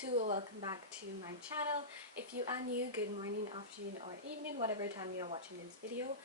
to or welcome back to my channel. If you are new, good morning, afternoon or evening, whatever time you're watching this video.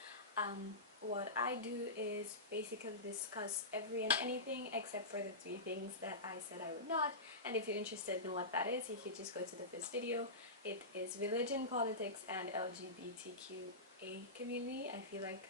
What I do is basically discuss every and anything except for the three things that I said I would not. And if you're interested in what that is, you can just go to the first video. It is religion, politics and LGBTQA community. I feel like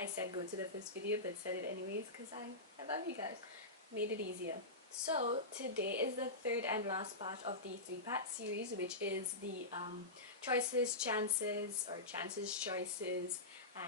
I said go to the first video but said it anyways because I love you guys. Made it easier. So today is the third and last part of the three-part series, which is the choices, chances, or chances, choices,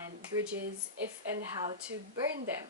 and bridges, if and how to burn them.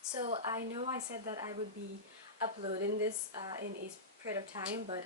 So I know I said that I would be uploading this in a period of time, but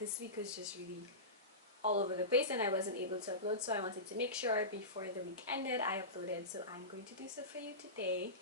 this week was just really all over the place and I wasn't able to upload, so I wanted to make sure before the week ended I uploaded, so I'm going to do so for you today.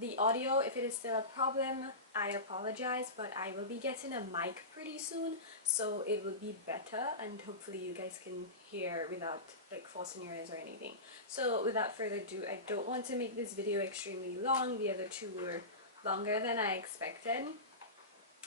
The audio, if it is still a problem, I apologize, but I will be getting a mic pretty soon, so it will be better and hopefully you guys can hear without like forcing your ears or anything. So without further ado, I don't want to make this video extremely long. The other two were longer than I expected.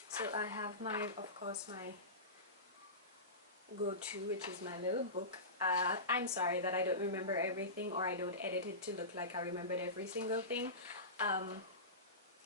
So I have of course my go-to, which is my little book. I'm sorry that I don't remember everything, or I don't edit it to look like I remembered every single thing.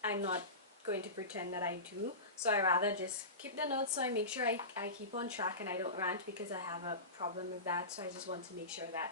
I'm not going to pretend that I do, so I rather just keep the notes so I make sure I keep on track and I don't rant, because I have a problem with that. So I just want to make sure that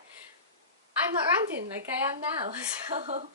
I'm not ranting like I am now. So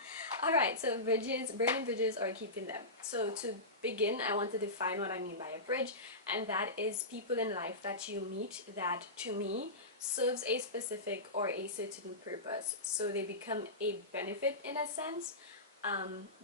alright, so bridges, burning bridges or keeping them. So to begin, I want to define what I mean by a bridge, and that is people in life that you meet that to me serves a specific or a certain purpose. So they become a benefit in a sense,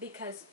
because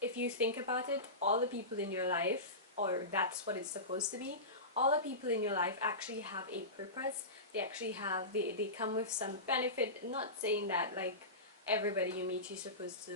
if you think about it, all the people in your life, or that's what it's supposed to be, all the people in your life actually have a purpose. They actually have, they come with some benefit. Not saying that like everybody you meet you're supposed to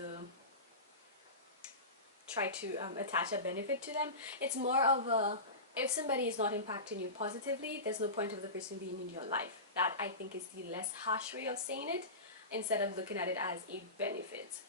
try to attach a benefit to them. It's more of a, if somebody is not impacting you positively, there's no point of the person being in your life. That I think is the less harsh way of saying it, instead of looking at it as a benefit.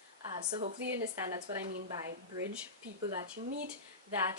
So hopefully you understand that's what I mean by bridge. People that you meet that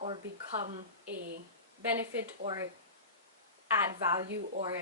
or become a benefit or add value or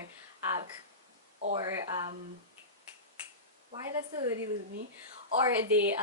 why does the word elude me? Or they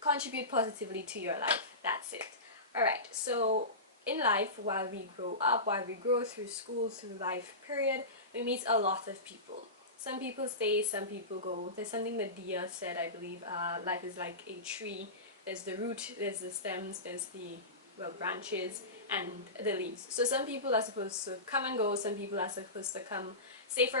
contribute positively to your life. That's it. Alright, so in life, while we grow up, while we grow through school, through life period, we meet a lot of people. Some people stay, some people go. There's something that Dia said, I believe, life is like a tree. There's the root, there's the stems, there's the, well, branches, and the leaves. So some people are supposed to come and go, some people are supposed to come, stay for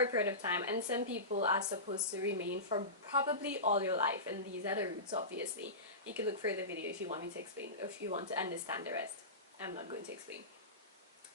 a period of time, and some people are supposed to remain for probably all your life, and these are the roots, obviously. You can look for the video if you want me to explain, if you want to understand the rest. I'm not going to explain,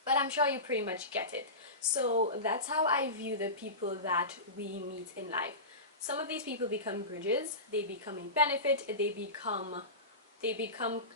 but I'm sure you pretty much get it. So that's how I view the people that we meet in life. Some of these people become bridges, they become a benefit, they become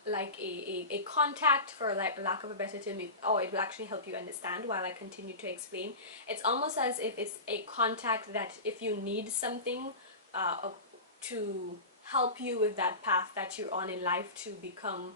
like a contact, for like lack of a better term, or it will actually help you understand while I continue to explain. It's almost as if it's a contact that if you need something to help you with that path that you're on in life to become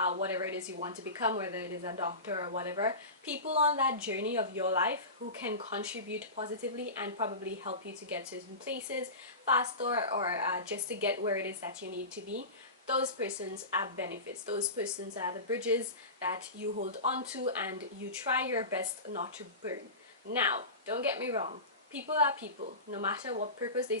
whatever it is you want to become, whether it is a doctor or whatever, people on that journey of your life who can contribute positively and probably help you to get to certain places faster, or just to get where it is that you need to be. Those persons are benefits. Those persons are the bridges that you hold on to and you try your best not to burn. Now, don't get me wrong. People are people. No matter what purpose they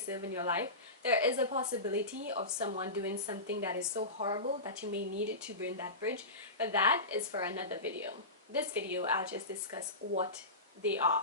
serve in your life, there is a possibility of someone doing something that is so horrible that you may need it to burn that bridge, but that is for another video. This video, I'll just discuss what they are.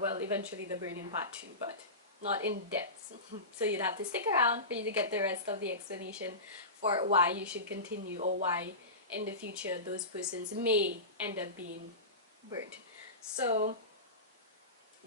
Well, eventually the burning part too, but not in depth. So you'd have to stick around for you to get the rest of the explanation for why you should continue, or why in the future those persons may end up being burnt. So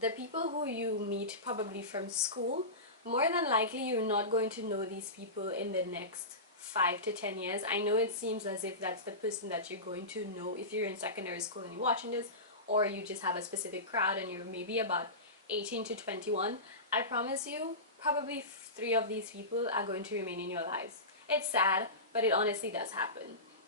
the people who you meet probably from school, more than likely you're not going to know these people in the next 5 to 10 years. I know it seems as if that's the person that you're going to know if you're in secondary school and you're watching this, or you just have a specific crowd and you're maybe about 18 to 21. I promise you, probably 3 of these people are going to remain in your lives. It's sad, but it honestly does happen.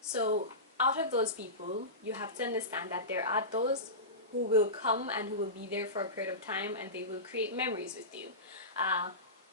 So out of those people, you have to understand that there are those who will come and who will be there for a period of time, and they will create memories with you.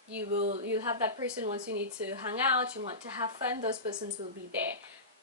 You'll have that person once you need to hang out, you want to have fun, those persons will be there.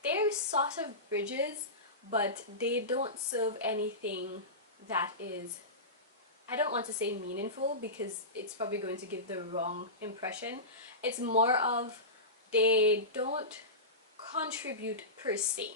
They're sort of bridges, but they don't serve anything that is, I don't want to say meaningful because it's probably going to give the wrong impression. It's more of they don't contribute per se.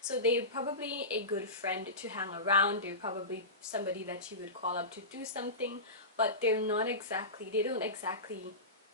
So they're probably a good friend to hang around, they're probably somebody that you would call up to do something, but they don't exactly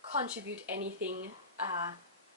contribute anything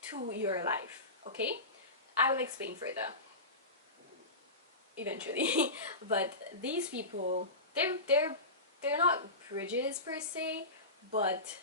to your life, okay? I will explain further eventually. But these people, they're not bridges per se, but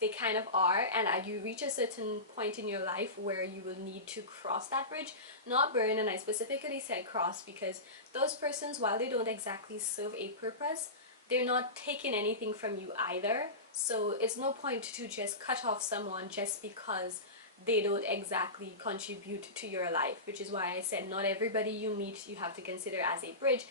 they kind of are, and you reach a certain point in your life where you will need to cross that bridge, not burn. And I specifically said cross because those persons, while they don't exactly serve a purpose, they're not taking anything from you either. So it's no point to just cut off someone just because they don't exactly contribute to your life, which is why I said not everybody you meet you have to consider as a bridge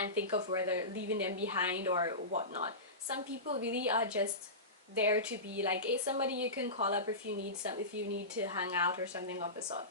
and think of whether leaving them behind or whatnot. Some people really are just there to be like somebody you can call up if you need to hang out or something of the sort.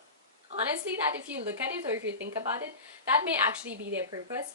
Honestly, that if you look at it or if you think about it, that may actually be their purpose.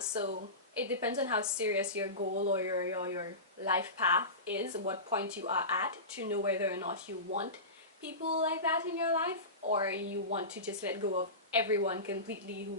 So it depends on how serious your goal or your life path is, what point you are at, to know whether or not you want people like that in your life, or you want to just let go of everyone completely who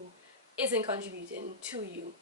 isn't contributing to you.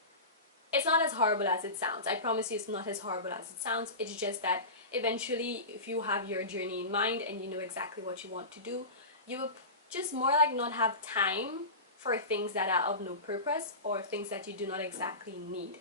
It's not as horrible as it sounds. I promise you it's not as horrible as it sounds. It's just that eventually, if you have your journey in mind and you know exactly what you want to do, you will just more like not have time for things that are of no purpose or things that you do not exactly need.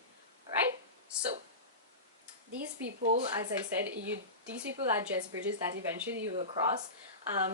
Alright? So, these people, as I said, these people are just bridges that eventually you will cross.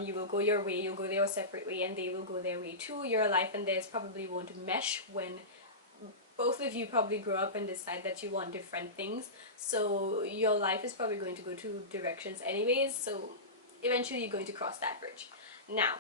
You will go your way, you'll go their separate way, and they will go their way too. Your life and theirs probably won't mesh when both of you probably grow up and decide that you want different things. So your life is probably going to go two directions anyways, so eventually you're going to cross that bridge. Now,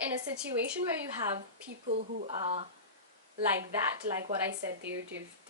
in a situation where you have people who are like that, like what I said, they're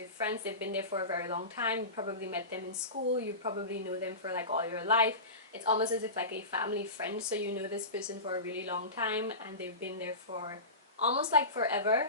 friends, they've been there for a very long time, you probably met them in school, you probably know them for like all your life. It's almost as if like a family friend, so you know this person for a really long time and they've been there for almost like forever.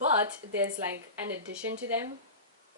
But there's like an addition to them,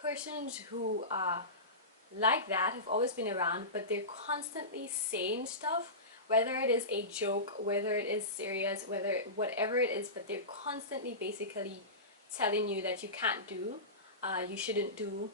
persons who are like that have always been around, but they're constantly saying stuff, whether it is a joke, whether it is serious, whatever it is, but they're constantly basically telling you that you can't do, you shouldn't do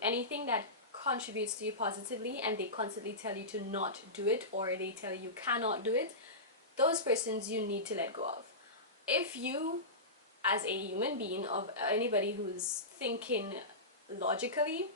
anything that contributes to you positively, and they constantly tell you to not do it, or they tell you cannot do it. Those persons you need to let go of. If you, as a human being, of anybody who's thinking logically,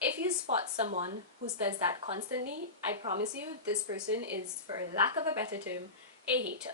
if you spot someone who does that constantly, I promise you this person is, for lack of a better term, a hater.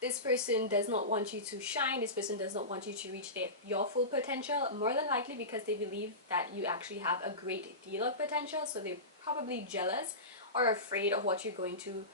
This person does not want you to shine, this person does not want you to reach your full potential, more than likely because they believe that you actually have a great deal of potential, so they're probably jealous or afraid of what you're going to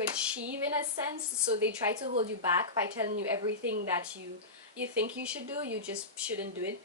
achieve in a sense, so they try to hold you back by telling you everything that you think you should do, you just shouldn't do it.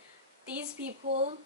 These people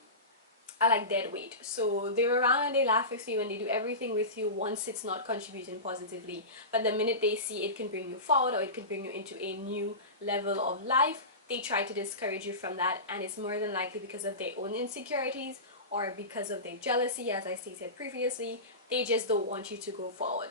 are like dead weight, so they're around and they laugh with you and they do everything with you once it's not contributing positively, but the minute they see it can bring you forward or it can bring you into a new level of life, they try to discourage you from that, and it's more than likely because of their own insecurities or because of their jealousy. As I stated previously, they just don't want you to go forward.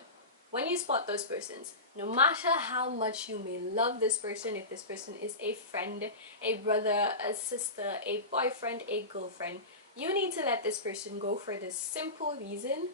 When you spot those persons, no matter how much you may love this person, if this person is a friend, a brother, a sister, a boyfriend, a girlfriend, you need to let this person go for this simple reason: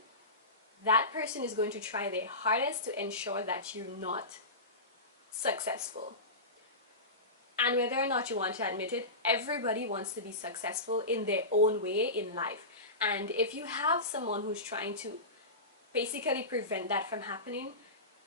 that person is going to try their hardest to ensure that you're not successful. And whether or not you want to admit it, everybody wants to be successful in their own way in life. And if you have someone who's trying to basically prevent that from happening,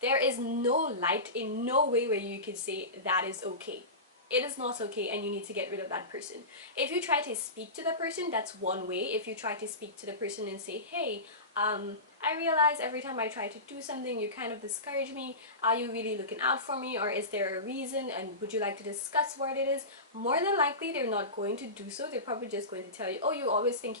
there is no light, in no way where you can say that is okay. It is not okay, and you need to get rid of that person. If you try to speak to the person, that's one way. If you try to speak to the person and say, hey, I realize every time I try to do something, you kind of discourage me. Are you really looking out for me, or is there a reason, and would you like to discuss what it is? More than likely, they're not going to do so. They're probably just going to tell you, oh, you always think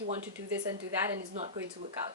you want to do this and do that, and it's not going to work out.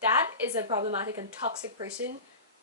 That is a problematic and toxic person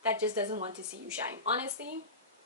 that just doesn't want to see you shine. Honestly,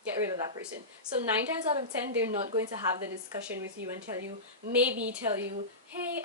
get rid of that person. So 9 times out of 10, they're not going to have the discussion with you and maybe tell you, hey,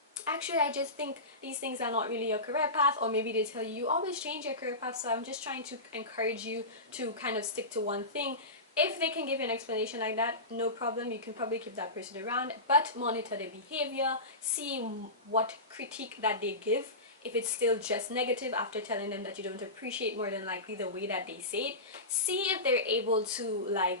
actually I just think these things are not really your career path, or maybe they tell you, you always change your career path, so I'm just trying to encourage you to kind of stick to one thing. If they can give you an explanation like that, no problem, you can probably keep that person around, but monitor their behavior, see what critique that they give. If it's still just negative after telling them that you don't appreciate more than likely the way that they say it, see if they're able to like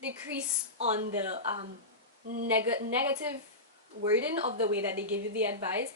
decrease on the negative wording of the way that they give you the advice.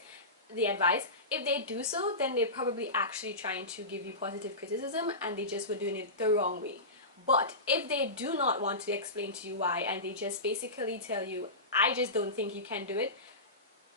If they do so, then they're probably actually trying to give you positive criticism and they just were doing it the wrong way. But if they do not want to explain to you why, and they just basically tell you, I just don't think you can do it,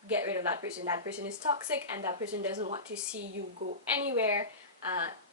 get rid of that person. That person is toxic, and that person doesn't want to see you go anywhere,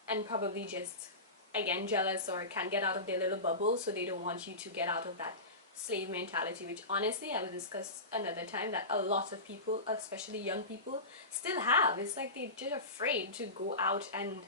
and probably just, again, jealous or can't get out of their little bubble, so they don't want you to get out of that slave mentality, which honestly I will discuss another time, that a lot of people, especially young people, still have. It's like they're just afraid to go out and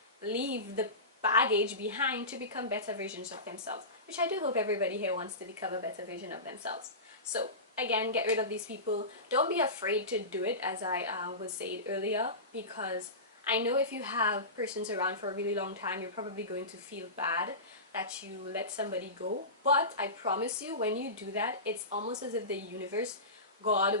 leave the baggage behind to become better versions of themselves, which I do hope everybody here wants to become a better version of themselves. So again, get rid of these people. Don't be afraid to do it, as I was saying earlier, because I know if you have persons around for a really long time, you're probably going to feel bad that you let somebody go. But I promise you, when you do that, it's almost as if the universe, God,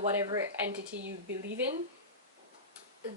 whatever entity you believe in,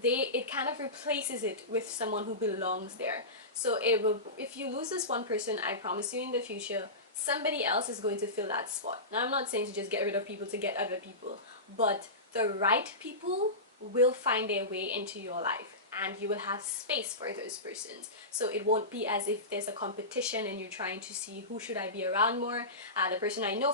it kind of replaces it with someone who belongs there. So if you lose this one person, I promise you in the future, somebody else is going to fill that spot. Now, I'm not saying to just get rid of people to get other people, but the right people will find their way into your life, and you will have space for those persons. So it won't be as if there's a competition and you're trying to see who should I be around more, the person I know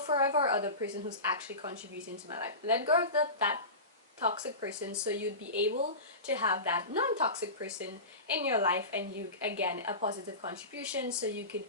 forever or the person who's actually contributing to my life. Let go of that toxic person, so you'd be able to have that non-toxic person in your life, and you, again, a positive contribution, so you could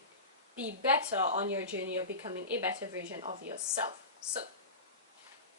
be better on your journey of becoming a better version of yourself. So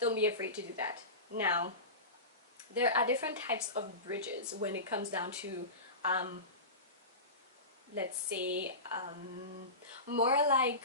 don't be afraid to do that. Now, there are different types of bridges when it comes down to let's say more like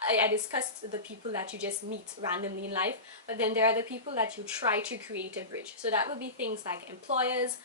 I discussed the people that you just meet randomly in life, but then there are the people that you try to create a bridge. So that would be things like employers,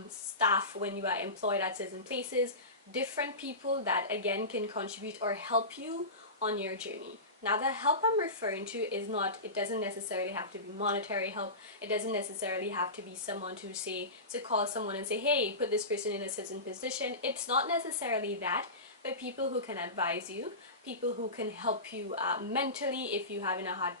staff when you are employed at certain places, different people that again can contribute or help you on your journey. Now, the help I'm referring to is not, it doesn't necessarily have to be monetary help. It doesn't necessarily have to be someone to call someone and say, hey, put this person in a certain position. It's not necessarily that, but people who can advise you, people who can help you mentally if you're having a hard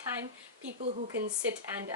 time, people who can sit and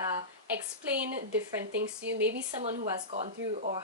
explain different things to you. Maybe someone who has gone through or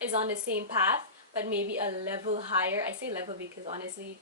is on the same path, but maybe a level higher. I say level because honestly,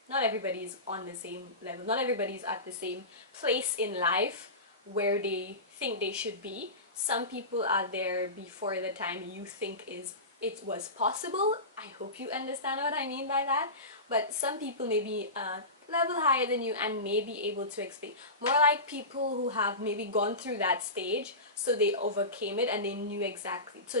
not everybody's on the same level. Not everybody's at the same place in life where they think they should be. Some people are there before the time you think it was possible. I hope you understand what I mean by that. But some people may be a level higher than you and may be able to explain. More like people who have maybe gone through that stage, so they overcame it and they knew exactly. So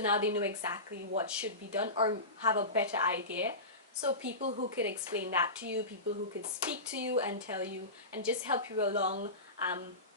now they know exactly what should be done or have a better idea. So people who could explain that to you, people who could speak to you and tell you and just help you along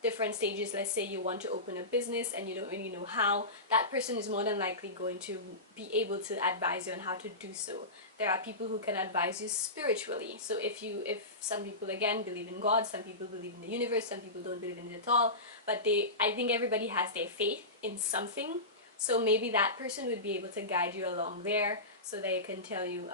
different stages. Let's say you want to open a business and you don't really know how, that person is more than likely going to be able to advise you on how to do so. There are people who can advise you spiritually. So if some people again believe in God, some people believe in the universe, some people don't believe in it at all, but I think everybody has their faith in something. So maybe that person would be able to guide you along there, so they can tell you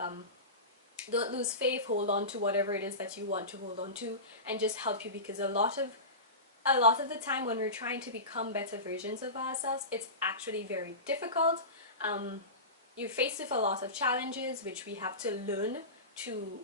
don't lose faith, hold on to whatever it is that you want to hold on to, and just help you, because a lot of the time when we're trying to become better versions of ourselves, it's actually very difficult. You're faced with a lot of challenges which we have to learn to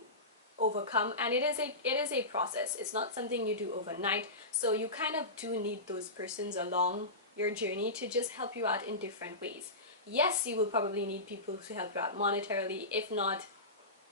overcome, and it is a process. It's not something you do overnight, so you kind of do need those persons along your journey to just help you out in different ways. Yes, you will probably need people to help you out monetarily. If not,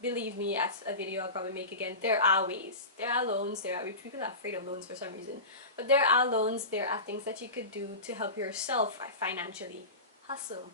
believe me, as a video I'll probably make again, there are ways. There are loans, people are afraid of loans for some reason. But there are loans, there are things that you could do to help yourself financially. Hustle.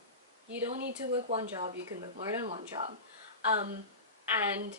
You don't need to work one job, you can work more than one job. And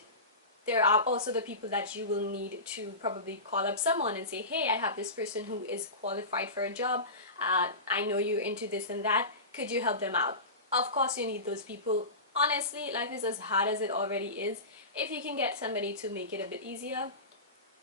there are also the people that you will need to probably call up someone and say, hey, I have this person who is qualified for a job. I know you're into this and that. Could you help them out? Of course you need those people. Honestly, life is as hard as it already is. If you can get somebody to make it a bit easier,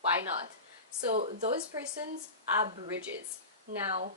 why not? So those persons are bridges. Now,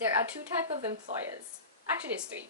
there are two types of employers. Actually, there's three.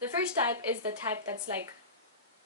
The first type is the type that's like,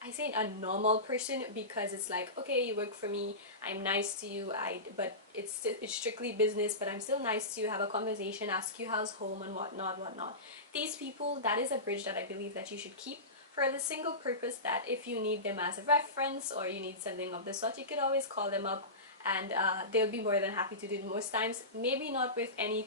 I say a normal person, because it's like, okay, you work for me, I'm nice to you, but it's strictly business, but I'm still nice to you, have a conversation, ask you how's home and whatnot. These people, that is a bridge that I believe that you should keep, for the single purpose that if you need them as a reference or you need something of the sort, you could always call them up, and they'll be more than happy to do it most times. Maybe not with any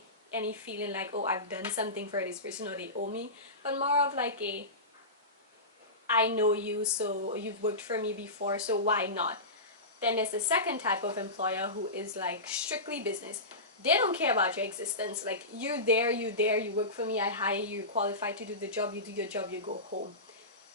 feeling like, oh, I've done something for this person or they owe me, but more of like a, I know you, so you've worked for me before, so why not? Then there's the second type of employer who is like strictly business. They don't care about your existence. Like, you're there, you work for me, I hire you, you're qualified to do the job, you do your job, you go home.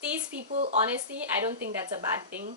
These people, honestly, I don't think that's a bad thing.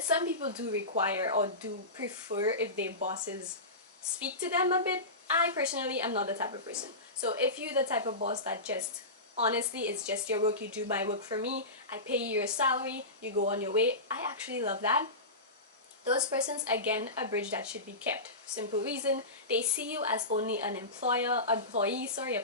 Some people do require or do prefer if their bosses speak to them a bit. I personally am not the type of person. So if you're the type of boss that just, honestly, it's just your work, you do my work for me, I pay you your salary, you go on your way, I actually love that. Those persons, again, a bridge that should be kept. Simple reason, they see you as only an a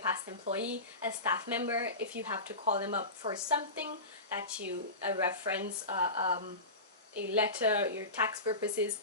past employee, a staff member. If you have to call them up for something that you, a reference, a letter, your tax purposes,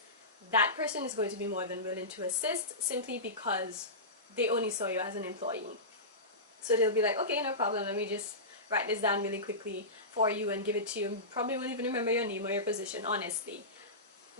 that person is going to be more than willing to assist, simply because they only saw you as an employee. So they'll be like, okay, no problem, let me just write this down really quickly for you and give it to you. Probably won't even remember your name or your position, honestly.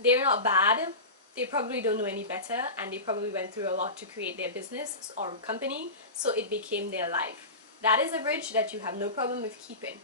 They're not bad, they probably don't know any better, and they probably went through a lot to create their business or company, so it became their life. That is a bridge that you have no problem with keeping.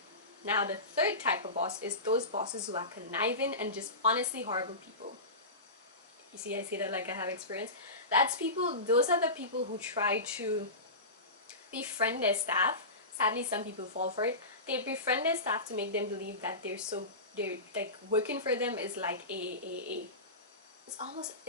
Now, the third type of boss is those bosses who are conniving and just honestly horrible people. You see, I say that like I have experience. Those are the people who try to befriend their staff. Sadly, some people fall for it. They befriend their staff to make them believe that they're like, working for them is like it's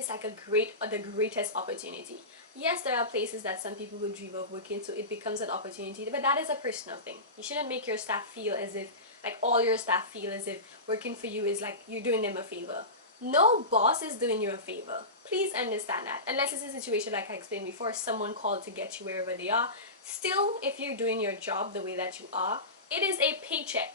like the greatest opportunity. Yes, there are places that some people will dream of working, so it becomes an opportunity, but that is a personal thing. You shouldn't make your staff feel as if, like, all your staff feel as if working for you is like you're doing them a favor. No boss is doing you a favor. Please understand that. Unless it's a situation like I explained before, someone called to get you wherever they are. Still, if you're doing your job the way that you are, it is a paycheck.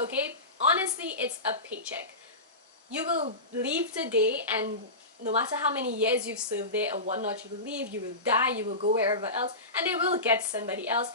Okay? Honestly, it's a paycheck. You will leave today, and no matter how many years you've served there or whatnot, you will leave, you will die, you will go wherever else, and they will get somebody else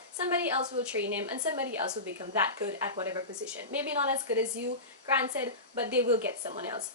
will train him, and somebody else will become that good at whatever position. Maybe not as good as you, granted, but they will get someone else.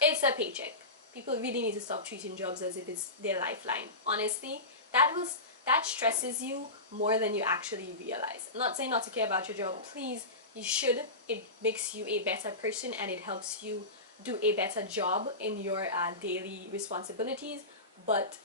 It's a paycheck. People really need to stop treating jobs as if it's their lifeline. Honestly, that stresses you more than you actually realize. I'm not saying not to care about your job, please, you should. It makes you a better person and it helps you do a better job in your daily responsibilities, but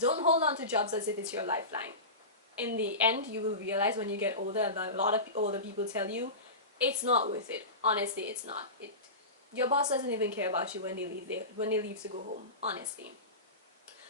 don't hold on to jobs as if it's your lifeline. In the end, you will realize when you get older, and a lot of older people tell you, it's not worth it. Honestly, it's not. Your boss doesn't even care about you when they leave to go home, honestly.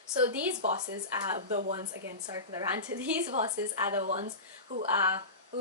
So these bosses are the ones, again, sorry for the rant, these bosses are the ones who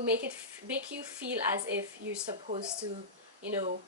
make you feel as if you're supposed to, you know,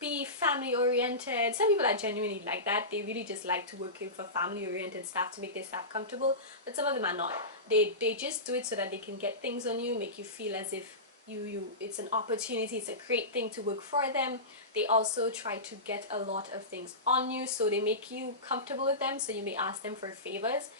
be family oriented. Some people are genuinely like that. They really just like to work for family oriented staff to make their staff comfortable, but some of them are not. They just do it so that they can get things on you, make you feel as if it's an opportunity, it's a great thing to work for them. They also try to get a lot of things on you, so they make you comfortable with them, so you may ask them for favors,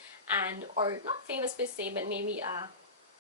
or not favors per se, but maybe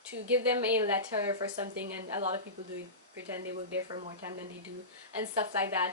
to give them a letter for something, and a lot of people do pretend they work there for more time than they do and stuff like that.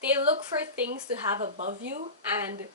They look for things to have above you, and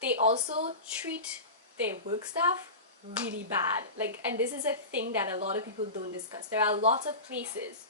they also treat their work staff really bad. Like, and this is a thing that a lot of people don't discuss. There are lots of places,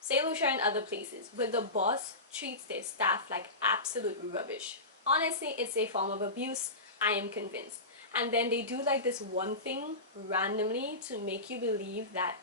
St. Lucia and other places, where the boss treats their staff like absolute rubbish. Honestly, it's a form of abuse, I am convinced. And then they do like this one thing randomly to make you believe that,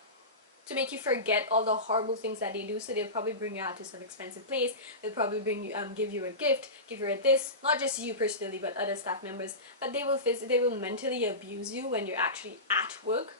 to make you forget all the horrible things that they do. So they'll probably bring you out to some expensive place, they'll probably bring you give you a gift, give you a this, not just you personally but other staff members, but they will mentally abuse you when you're actually at work.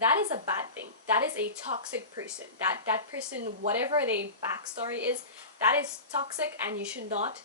That is a bad thing. That is a toxic person. That person, whatever their backstory is, that is toxic, and you should not,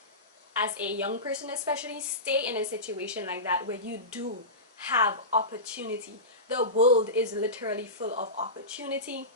as a young person especially, stay in a situation like that where you do have opportunity. The world is literally full of opportunity.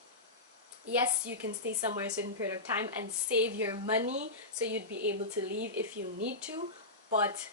Yes, you can stay somewhere a certain period of time and save your money so you'd be able to leave if you need to, but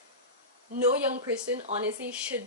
no young person honestly should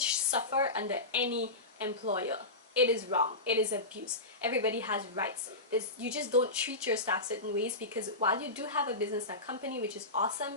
suffer under any employer. It is wrong. It is abuse. Everybody has rights. You just don't treat your staff certain ways, because while you do have a business or company, which is awesome,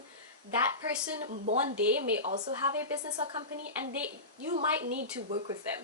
that person one day may also have a business or company, and you might need to work with them.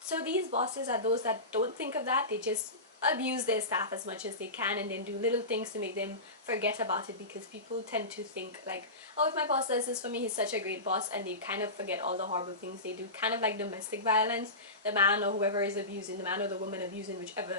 So these bosses are those that don't think of that. They just abuse their staff as much as they can, and then do little things to make them forget about it, because people tend to think like, oh, if my boss does this for me, he's such a great boss, and they kind of forget all the horrible things they do. Kind of like domestic violence. The man or whoever is abusing, the man or the woman abusing, whichever,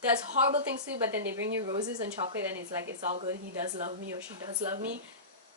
does horrible things to you, but then they bring you roses and chocolate and it's like, it's all good, he does love me or she does love me.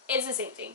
It's the same thing.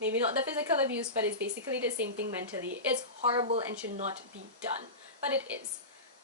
Maybe not the physical abuse, but it's basically the same thing mentally. It's horrible and should not be done, but it is.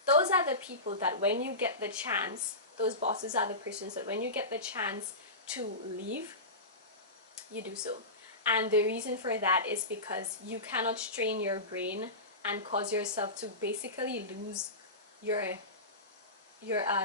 Those are the people that when you get the chance, those bosses are the persons that when you get the chance to leave, you do so. And the reason for that is because you cannot strain your brain and cause yourself to basically lose your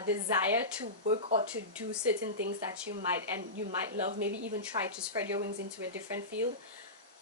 desire to work or to do certain things that you might love, maybe even try to spread your wings into a different field.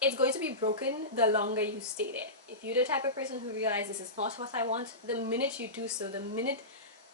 It's going to be broken the longer you stay there. If you're the type of person who realizes this is not what I want, the minute you do so, the minute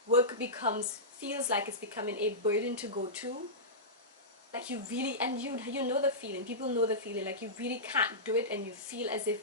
work feels like it's becoming a burden to go to, like you really, and you know the feeling, people know the feeling, like you really can't do it and you feel as if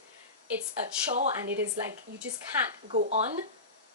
it's a chore and it is like you just can't go on,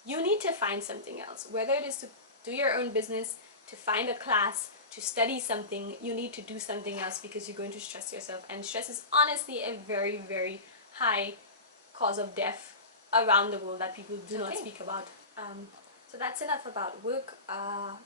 you need to find something else. Whether it is to do your own business, to find a class, to study something, you need to do something else, because you're going to stress yourself, and stress is honestly a very, very high cause of death around the world that people do not speak about. So that's enough about work.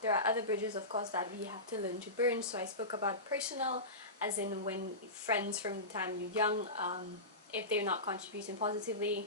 There are other bridges, of course, that we have to learn to burn. So I spoke about personal, as in when friends from the time you're young, if they're not contributing positively,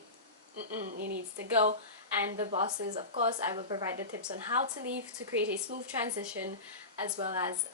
it needs to go. And the bosses, of course, I will provide the tips on how to leave to create a smooth transition, as well as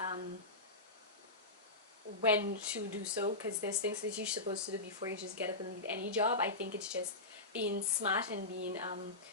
when to do so, because there's things that you're supposed to do before you just get up and leave any job. I think it's just being smart and being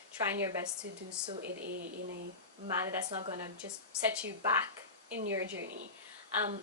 trying your best to do so in a manner that's not gonna just set you back in your journey.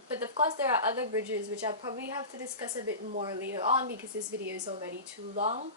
But of course there are other bridges which I'll probably have to discuss a bit more later on, because this video is already too long.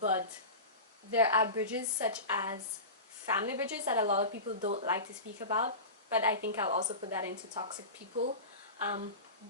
But there are bridges such as family bridges that a lot of people don't like to speak about, but I think I'll also put that into toxic people.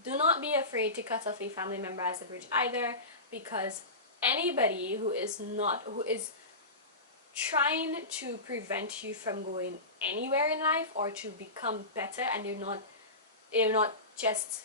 Do not be afraid to cut off a family member as a bridge either, because anybody who is trying to prevent you from going anywhere in life or to become better, and you're not just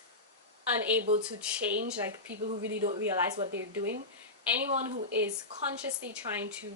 unable to change, like people who really don't realize what they're doing, anyone who is consciously trying to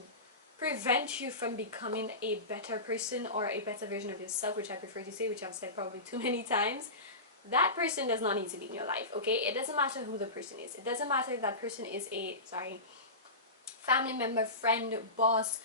prevent you from becoming a better person or a better version of yourself, which I prefer to say, which I've said probably too many times, that person does not need to be in your life, okay? It doesn't matter who the person is. It doesn't matter if that person is a, family member, friend, boss,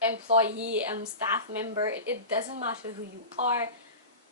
employee, staff member. It doesn't matter who you are.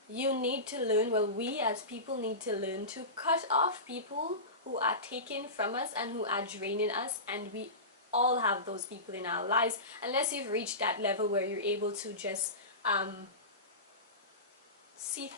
You need to learn, well, we as people need to learn to cut off people who are taking from us and who are draining us, and we all have those people in our lives, unless you've reached that level where you're able to just see,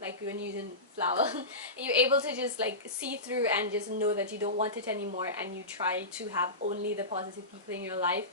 like when you're using flour, you're able to just like see through and just know that you don't want it anymore, and you try to have only the positive people in your life.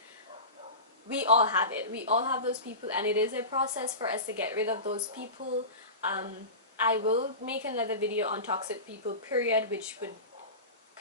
We all have it. We all have those people, and it is a process for us to get rid of those people. I will make another video on toxic people, period, which would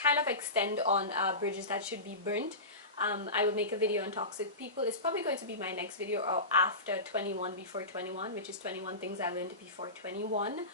kind of extend on bridges that should be burnt. I will make a video on toxic people. It's probably going to be my next video, or after 21 before 21, which is 21 things I learned before 21.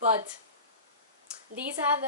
But these are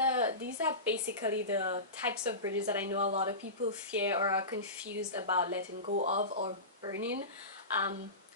basically the types of bridges that I know a lot of people fear or are confused about letting go of or burning.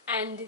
And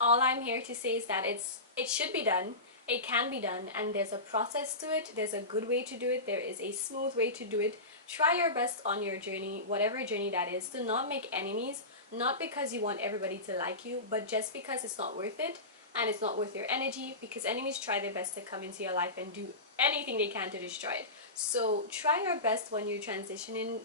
all I'm here to say is that it should be done, it can be done, and there's a process to it. There's a good way to do it, there is a smooth way to do it. Try your best on your journey, whatever journey that is, to not make enemies, not because you want everybody to like you, but just because it's not worth it, and it's not worth your energy, because enemies try their best to come into your life and do anything they can to destroy it. So try your best when you're transitioning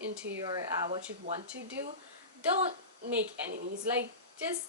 into your what you want to do. Don't make enemies. Like, just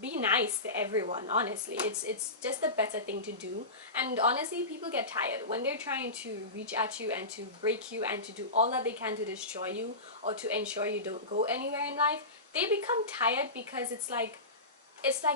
be nice to everyone. Honestly, it's just the better thing to do. And honestly, people get tired when they're trying to reach at you and to break you and to do all that they can to destroy you or to ensure you don't go anywhere in life. They become tired because it's like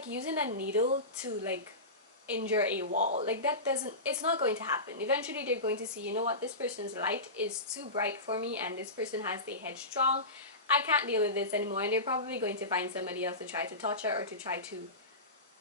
using a needle to like injure a wall. Like, that doesn't, it's not going to happen. Eventually they're going to see, you know what, this person's light is too bright for me, and this person has the head strong, I can't deal with this anymore, and they're probably going to find somebody else to try to torture or to try to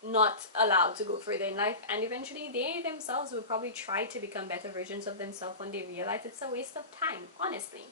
not allow to go further in life. And eventually they themselves will probably try to become better versions of themselves when they realize it's a waste of time, honestly.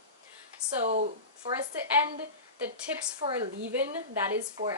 So for us to end, the tips for leaving, that is for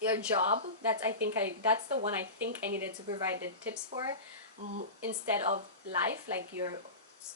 your job. That's the one I think I needed to provide the tips for, instead of life, like your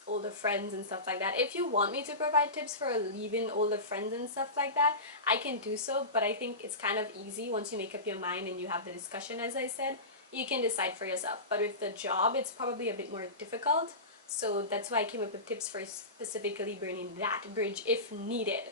older friends and stuff like that. If you want me to provide tips for leaving older friends and stuff like that, I can do so, but I think it's kind of easy once you make up your mind and you have the discussion. As I said, you can decide for yourself. But with the job, it's probably a bit more difficult, so that's why I came up with tips for specifically burning that bridge if needed.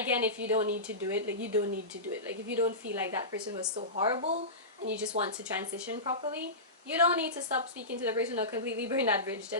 Again, if you don't need to do it, like, you don't need to do it. Like, if you don't feel like that person was so horrible and you just want to transition properly, you don't need to stop speaking to the person or completely burn that bridge.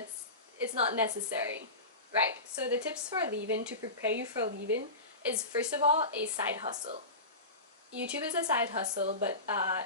It's not necessary. Right, so the tips for leaving, to prepare you for leaving, is first of all a side hustle. YouTube is a side hustle, but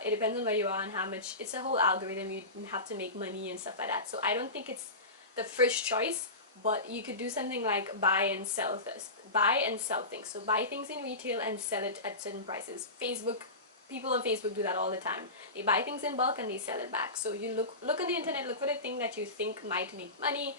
it depends on where you are and how much. It's a whole algorithm. You have to make money and stuff like that, so I don't think it's the first choice. But you could do something like buy and sell things. So buy things in retail and sell it at certain prices. People on Facebook do that all the time. They buy things in bulk and they sell it back. So you look on the internet, look for the thing that you think might make money,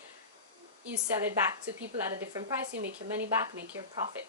you sell it back to people at a different price, you make your money back, make your profit.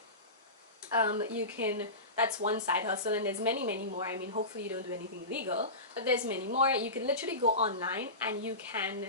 That's one side hustle, and there's many more. I mean, hopefully you don't do anything illegal, but there's many more. You can literally go online and you can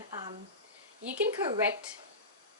correct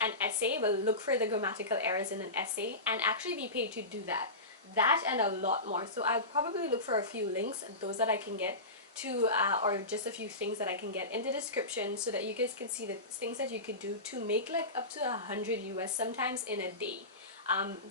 an essay, but look for the grammatical errors in an essay and actually be paid to do that. That and a lot more. So I'll probably look for a few links, those that I can get to, or just a few things that I can get in the description, so that you guys can see the things that you could do to make like up to 100 US sometimes in a day.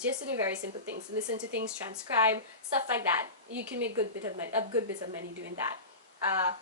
Just to do very simple things, listen to things, transcribe, stuff like that. You can make a good bit of money doing that.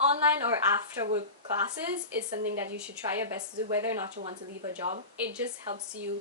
Online or after work classes is something that you should try your best to do, whether or not you want to leave a job. It just helps you.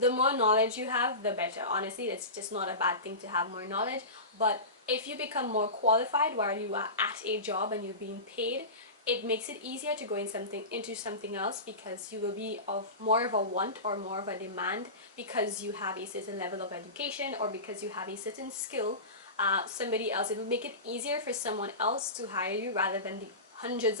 The more knowledge you have, the better. Honestly, it's just not a bad thing to have more knowledge, but if you become more qualified while you are at a job and you're being paid, it makes it easier to go into something else, because you will be of more of a want or more of a demand, because you have a certain level of education or because you have a certain skill. It will make it easier for someone else to hire you, rather than the hundreds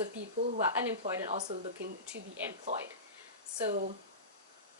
of people who are unemployed and also looking to be employed. So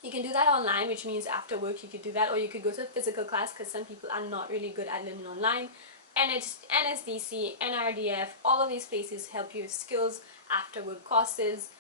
you can do that online, which means after work you could do that, or you could go to a physical class, because some people are not really good at learning online. NSDC, NRDF, all of these places help you with skills, after work courses.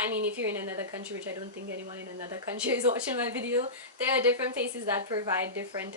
I mean, if you're in another country, which I don't think anyone in another country is watching my video, there are different places that provide different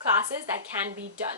classes that can be done.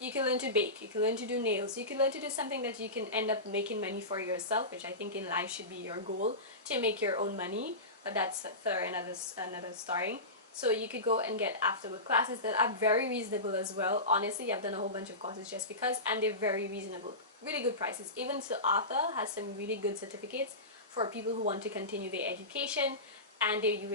You can learn to bake, you can learn to do nails, you can learn to do something that you can end up making money for yourself, which I think in life should be your goal, to make your own money, but that's for another story. So you could go and get after work classes that are very reasonable as well. Honestly, I've done a whole bunch of courses just because, and they're very reasonable, really good prices. Even Sir Arthur has some really good certificates for people who want to continue their education, and they're UE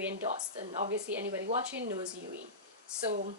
endorsed, and obviously anybody watching knows UE. So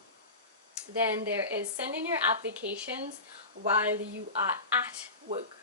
then there is sending your applications while you are at work.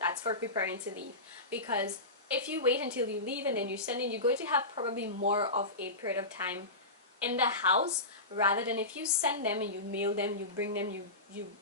That's for preparing to leave, because if you wait until you leave and then you send in, you're going to have probably more of a period of time in the house, rather than if you send them and you mail them, you bring them, you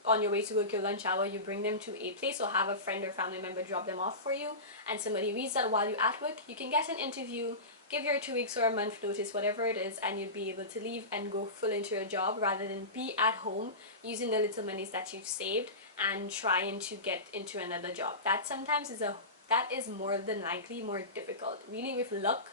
on your way to work, your lunch hour, you bring them to a place, or have a friend or family member drop them off for you, and somebody reads that while you're at work. You can get an interview, give your 2 weeks or a month notice, whatever it is, and you'd be able to leave and go full into your job, rather than be at home using the little monies that you've saved and trying to get into another job. That sometimes is more than likely more difficult. Really, with luck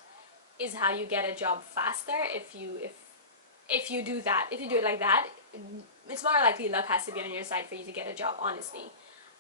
is how you get a job faster. If you do that, if you do it like that, it's more likely luck has to be on your side for you to get a job, honestly.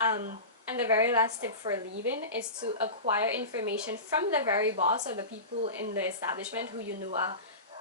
And the very last tip for leaving is to acquire information from the very boss or the people in the establishment who you know are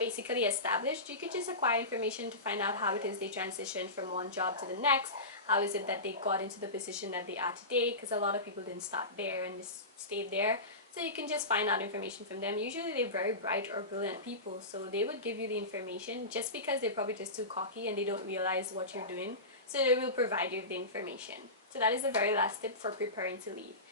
basically established. You could just acquire information to find out how it is they transitioned from one job to the next. How is it that they got into the position that they are today? Because a lot of people didn't start there and just stayed there. So you can just find out information from them. Usually they're very bright or brilliant people, so they would give you the information just because they're probably just too cocky and they don't realize what you're doing. So they will provide you with the information. So that is the very last tip for preparing to leave.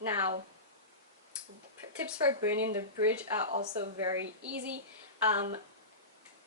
Now, tips for burning the bridge are also very easy.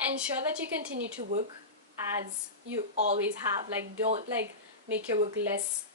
Ensure that you continue to work as you always have. Like, don't make your work less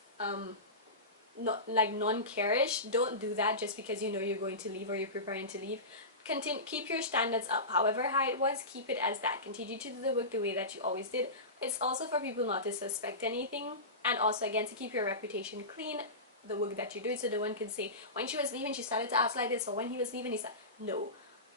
not like non-careish. Don't do that just because you know you're going to leave or you're preparing to leave. Keep your standards up. However high it was, keep it as that. Continue to do the work the way that you always did. It's also for people not to suspect anything, and also again to keep your reputation clean, the work that you're doing, so no one can say when she was leaving she started to act like this, or when he was leaving he said no.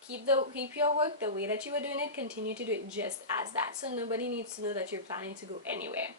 Keep your work the way that you were doing it. Continue to do it just as that, so nobody needs to know that you're planning to go anywhere.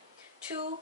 2,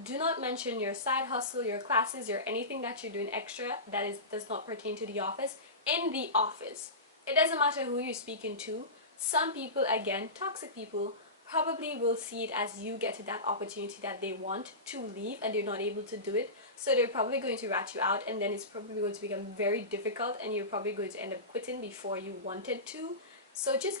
do not mention your side hustle, your classes, or anything that you're doing extra that does not pertain to the office in the office. It doesn't matter who you're speaking to. Some people, again, toxic people, probably will see it as you get to that opportunity that they want to leave and they're not able to do it. So they're probably going to rat you out, and then it's probably going to become very difficult and you're probably going to end up quitting before you wanted to. So just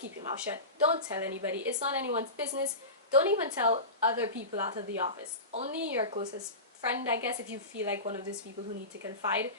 keep your mouth shut. Don't tell anybody. It's not anyone's business. Don't even tell other people out of the office. Only your closest friend, I guess, if you feel like one of those people who need to confide.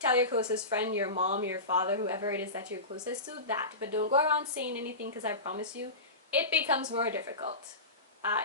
Tell your closest friend, your mom, your father, whoever it is that you're closest to, that. But don't go around saying anything, because I promise you, it becomes more difficult.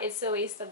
It's a waste of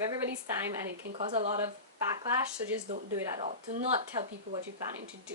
everybody's time, and it can cause a lot of backlash, so just don't do it at all. Do not tell people what you're planning to do.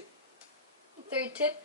3rd tip,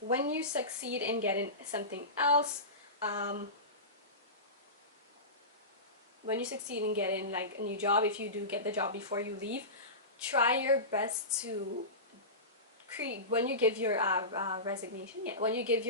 when you succeed in getting something else, when you succeed in getting like a new job, if you do get the job before you leave, try your best to when you give your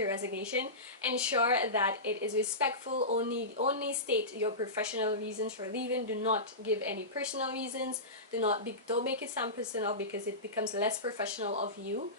resignation, ensure that it is respectful. Only state your professional reasons for leaving. Do not give any personal reasons. Don't make it sound personal, because it becomes less professional of you.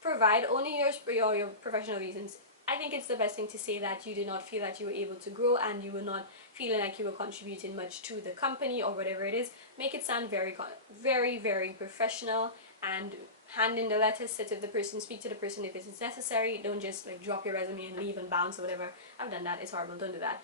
Provide only your professional reasons. I think it's the best thing to say that you did not feel that you were able to grow and you were not feeling like you were contributing much to the company or whatever it is. Make it sound very, very professional, and hand in the letter, sit with the person, speak to the person if it's necessary. Don't just like drop your resume and leave and bounce or whatever. I've done that. It's horrible. Don't do that.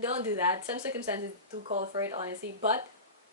Don't do that. Some circumstances do call for it, honestly, but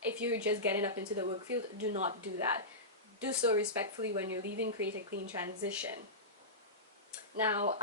if you're just getting up into the work field, do not do that. Do so respectfully when you're leaving. Create a clean transition. Now,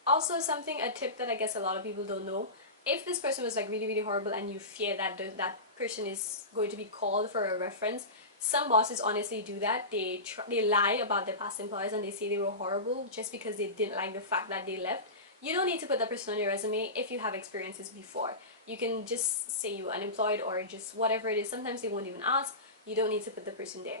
also a tip that I guess a lot of people don't know, if this person was like really horrible and you fear that that person is going to be called for a reference, some bosses honestly do that. They lie about their past employers and they say they were horrible just because they didn't like the fact that they left. You don't need to put that person on your resume if you have experiences before. You can just say you were unemployed or just whatever it is. Sometimes they won't even ask. You don't need to put the person there.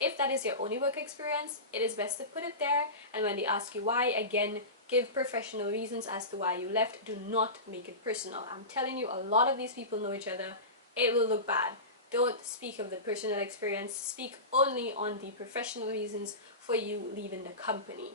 If that is your only work experience, it is best to put it there, and when they ask you why, again, give professional reasons as to why you left. Do not make it personal. I'm telling you, a lot of these people know each other. It will look bad. Don't speak of the personal experience. Speak only on the professional reasons for you leaving the company.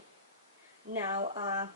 Now,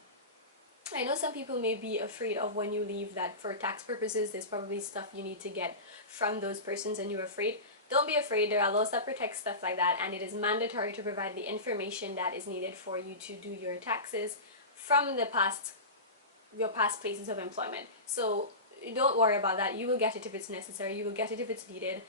I know some people may be afraid of when you leave that for tax purposes, there's probably stuff you need to get from those persons and you're afraid. Don't be afraid. There are laws that protect stuff like that, and it is mandatory to provide the information that is needed for you to do your taxes from your past places of employment. So don't worry about that. You will get it if it's necessary. You will get it if it's needed.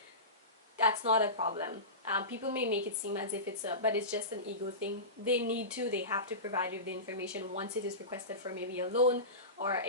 That's not a problem. People may make it seem as if but it's just an ego thing. They have to provide you with the information once it is requested for maybe a loan or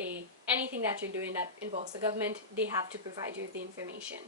anything that you're doing that involves the government. They have to provide you with the information.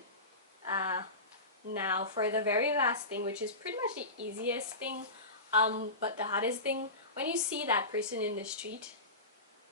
Now for the very last thing, which is pretty much the easiest thing, but the hardest thing, when you see that person in the street,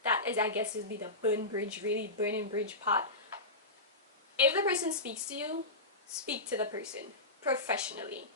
that is, I guess, would be the burning bridge part. If the person speaks to you, speak to the person professionally.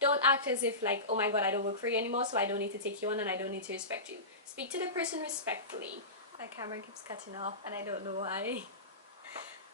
Don't act as if like, oh my god, I don't work for you anymore, so I don't need to take you on and I don't need to respect you. Speak to the person respectfully. My camera keeps cutting off and I don't know why.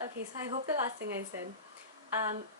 Okay, so I hope the last thing I said.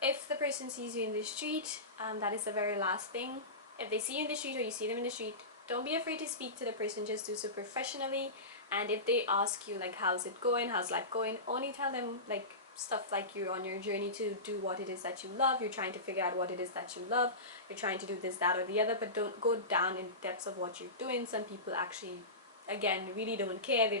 If the person sees you in the street, that is the very last thing. If they see you in the street or you see them in the street, don't be afraid to speak to the person, just do so professionally. And if they ask you like, how's it going, how's life going, only tell them like stuff like you're on your journey to do what it is that you love, you're trying to figure out what it is that you love, you're trying to do this, that or the other, but don't go down in depths of what you're doing. Some people actually, again, really don't care, they're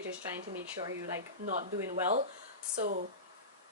just trying to make sure you're like not doing well. So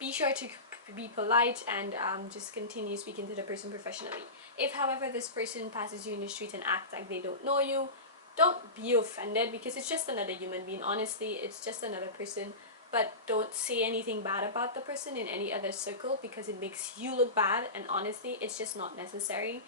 be sure to be polite and just continue speaking to the person professionally. If however this person passes you in the street and acts like they don't know you, don't be offended, because it's just another human being. Honestly, it's just another person. But don't say anything bad about the person in any other circle, because it makes you look bad, and honestly it's just not necessary.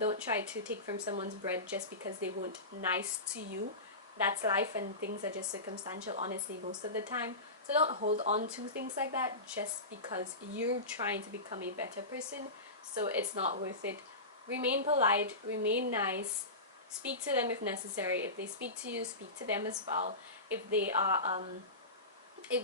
Don't try to take from someone's bread just because they weren't nice to you. That's life and things are just circumstantial, honestly, most of the time. So don't hold on to things like that just because you're trying to become a better person. So it's not worth it. Remain polite, remain nice, speak to them if necessary. If they speak to you, speak to them as well. If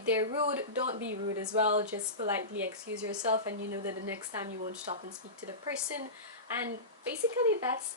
they're rude, don't be rude as well. Just politely excuse yourself, and you know that the next time you won't stop and speak to the person. And basically that's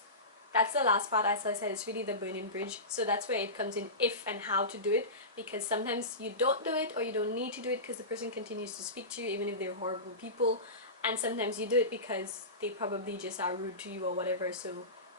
the last part. As I said, it's really the burning bridge. So that's where it comes in, if and how to do it, because sometimes you don't do it or you don't need to do it because the person continues to speak to you even if they're horrible people, and sometimes you do it because they probably just are rude to you or whatever. So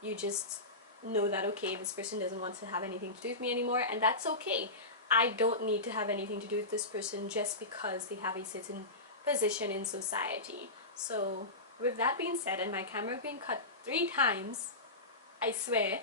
you just know that, okay, this person doesn't want to have anything to do with me anymore, and that's okay. I don't need to have anything to do with this person just because they have a certain position in society. So with that being said, and my camera being cut 3 times, I swear,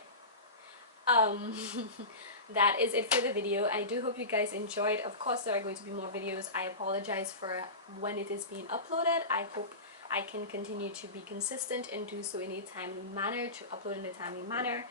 that is it for the video. I do hope you guys enjoyed. Of course there are going to be more videos. I apologize for when it is being uploaded. I hope I can continue to be consistent and do so in a timely manner, to upload in a timely manner.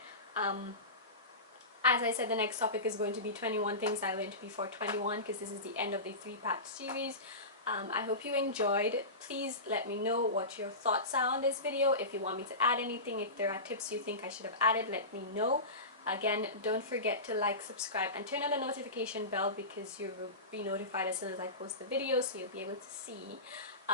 As I said, the next topic is going to be 21 things I learned before 21, because this is the end of the 3-part series. I hope you enjoyed. Please let me know what your thoughts are on this video. If you want me to add anything, if there are tips you think I should have added, let me know. Again, don't forget to like, subscribe, and turn on the notification bell, because you will be notified as soon as I post the video, so you'll be able to see.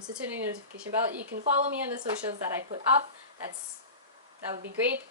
So turn on the notification bell. You can follow me on the socials that I put up. That would be great.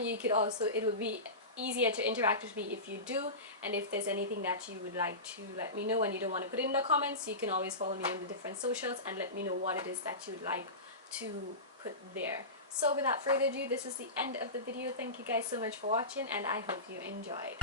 You could also, it would be easier to interact with me if you do, and if there's anything that you would like to let me know and you don't want to put it in the comments, you can always follow me on the different socials and let me know what it is that you'd like to put there. So without further ado, this is the end of the video. Thank you guys so much for watching, and I hope you enjoyed.